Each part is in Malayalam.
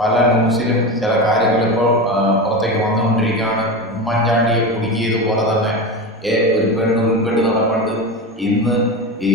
പല ന്യൂസിലും ചില കാര്യങ്ങൾ ഇപ്പോൾ പുറത്തേക്ക് വന്നുകൊണ്ടിരിക്കുകയാണ്. ഉമ്മൻചാണ്ടിയെ കുടുക്കിയതുപോലെ തന്നെ ഒരു പെണ്ണ് ഉൾപ്പെട്ട് നടപ്പുണ്ട്. ഇന്ന് ഈ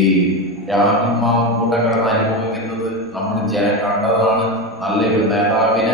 രാമൻമാവൂട്ടം കിടന്ന് അനുഭവിക്കുന്നത് നമ്മൾ കണ്ടതാണ്. നല്ലൊരു നേതാവിനെ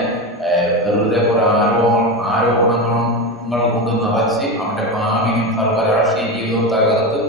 വെറുതെ കുറെ ആരോപണങ്ങൾ കൊണ്ട് നിറച്ച് അവൻ്റെ ഭാവിയും സർവ്വരാഷ്ട്രീയ ജീവിതവും തകർത്ത്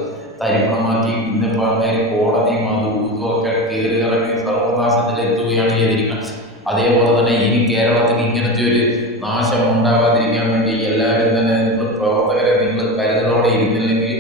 തരിപ്പണമാക്കി ഇന്നിപ്പോൾ അങ്ങനെ കോടതിയും അതും ഇതുമൊക്കെ കയറി ഇറങ്ങി സർവനാശത്തിലെത്തുകയാണ് ചെയ്തിരിക്കുന്നത്. അതേപോലെ തന്നെ ഇനി കേരളത്തിൽ ഇങ്ങനത്തെ ഒരു നാശം ഉണ്ടാകാതിരിക്കാൻ വേണ്ടി എല്ലാവരും തന്നെ നിങ്ങൾ പ്രവർത്തകരെ നിങ്ങൾ കരുതലോടെ ഇരുന്നില്ലെങ്കിൽ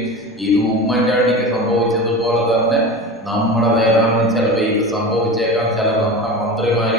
ഇത് ഉമ്മൻചാണ്ടിക്ക് സംഭവിച്ചതുപോലെ തന്നെ നമ്മുടെ നേതാവിന് ചിലപ്പോൾ ഇത് സംഭവിച്ചേക്കാം. ചില നമ്മുടെ മന്ത്രിമാർ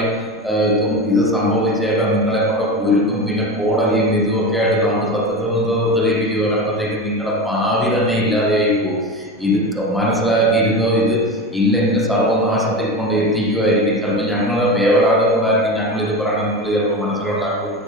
ഇത് സംഭവിച്ചേക്കാം. നിങ്ങളെ കൊണ്ട് കുരുക്കും പിന്നെ കോടതിയും ഇതുമൊക്കെ ആയിട്ട് നമ്മൾ സത്യസന്ധത തെളിയിപ്പിച്ച് വരുമ്പോഴത്തേക്ക് നിങ്ങളുടെ ഭാവി തന്നെ ഇല്ലാതെയായി പോകും. ഇത് മനസ്സിലാക്കിയിരുന്നോ? ഇത് ഇല്ലെങ്കിൽ സർവനാശത്തിൽ കൊണ്ട് എത്തിക്കുമായിരിക്കും. ചിലപ്പോൾ ഞങ്ങളെ വേവലാതെ കൊണ്ടായിരിക്കും ഞങ്ങളിത് പറയണം. നിങ്ങൾ ചിലപ്പോൾ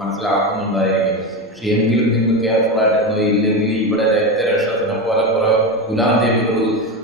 മനസ്സിലാക്കുന്നുണ്ടായിരിക്കും. പക്ഷെ എങ്കിലും നിങ്ങൾ കെയർഫുൾ ആയിട്ടിരുന്നോ? ഇല്ലെങ്കിൽ ഇവിടെ രക്തരക്ഷത്തിനെ പോലെ കുറെ കുലാന്തേവികൾ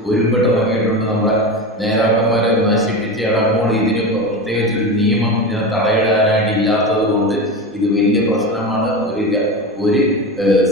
ഒരുപെട്ടിറങ്ങിയിട്ടുണ്ട്. നമ്മുടെ നേതാക്കന്മാരെ നശിപ്പിച്ച് ഇടമ്പോൾ ഇതിന് പ്രത്യേകിച്ചൊരു നിയമം ഇതിനെ തടയിടാനായിട്ട് ഇല്ലാത്തത് കൊണ്ട് ഇത് വലിയ പ്രശ്നമാണ്. ഒരു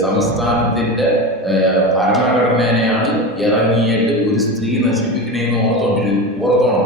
സംസ്ഥാനത്തിൻ്റെ ഭരണഘടനയാണ് ഇറങ്ങിയിട്ട് ഒരു സ്ത്രീ നശിപ്പിക്കണമെന്ന് ഓർത്തോണം.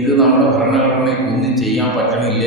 ഇത് നമ്മുടെ ഭരണഘടനയ്ക്ക് ഒന്നും ചെയ്യാൻ പറ്റണില്ല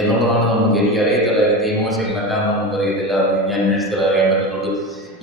എന്നുള്ളതാണ് എനിക്കറിയത്തില്ല. നിയമവശങ്ങളെല്ലാം നമുക്കറിയത്തില്ല. ഞാൻ അന്വേഷിച്ചാൽ അറിയാൻ പറ്റുന്നുണ്ട്.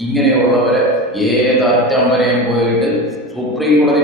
ഇങ്ങനെയുള്ളവരെ ഏതറ്റം വരെയും പോയിട്ട് സുപ്രീം കോടതി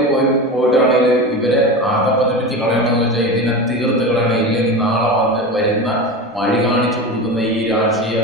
പോയിട്ടാണെങ്കിൽ ഇവരെ ആതപ്പതിപ്പിച്ച് കളയണമെന്ന് വെച്ചാൽ ഇതിനെ തീർത്ത് കളയണം. ഇല്ലെങ്കിൽ നാളെ വരുന്ന വഴി കാണിച്ചു കൊടുക്കുന്ന ഈ രാഷ്ട്രീയ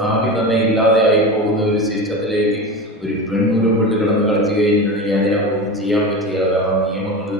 ഭാവി തന്നെ ഇല്ലാതെ ആയി പോകുന്ന ഒരു സിസ്റ്റത്തിലേക്ക് ഒരു പെണ്ണുരുപ്പെട്ട് കിടന്ന് കളിച്ചു കഴിഞ്ഞിട്ടുണ്ടെങ്കിൽ അതിനെ ഒന്നും ചെയ്യാൻ പറ്റില്ല. കാരണം നിയമങ്ങൾ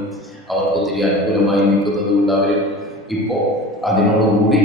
അവർക്ക് ഒത്തിരി അനുകൂലമായി നിൽക്കുന്നത് കൊണ്ട് അവർ ഇപ്പോൾ അതിനോടുകൂടി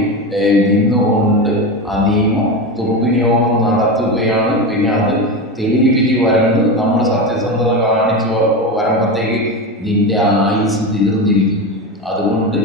നിന്നുകൊണ്ട് ആ നിയമം ദുർവിനിയോഗം നടത്തുകയാണ്. പിന്നെ അത് തെളിയിപ്പിച്ച് വരേണ്ടത് നമ്മൾ സത്യസന്ധത കാണിച്ചു വരുമ്പോഴത്തേക്ക് നിന്റെ ആയുസ് തീർന്നിരിക്കും. അതുകൊണ്ട്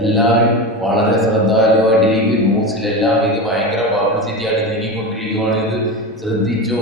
എല്ലാവരും വളരെ ശ്രദ്ധാലുവായിട്ടിരിക്കും. ന്യൂസിലെല്ലാം ഇത് ഭയങ്കര പബ്ലിസിറ്റി ആയിട്ട് നീങ്ങിക്കൊണ്ടിരിക്കുകയാണ്. ഇത് ശ്രദ്ധിച്ചോ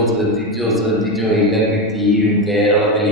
ഇല്ലെങ്കിൽ തീരും. കേരളത്തിൽ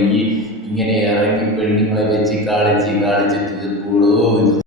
ഇങ്ങനെ ഇറങ്ങി പെണ്ണുങ്ങളെ വെച്ച് കളിച്ച് തീർക്കൂടോ ഇത്.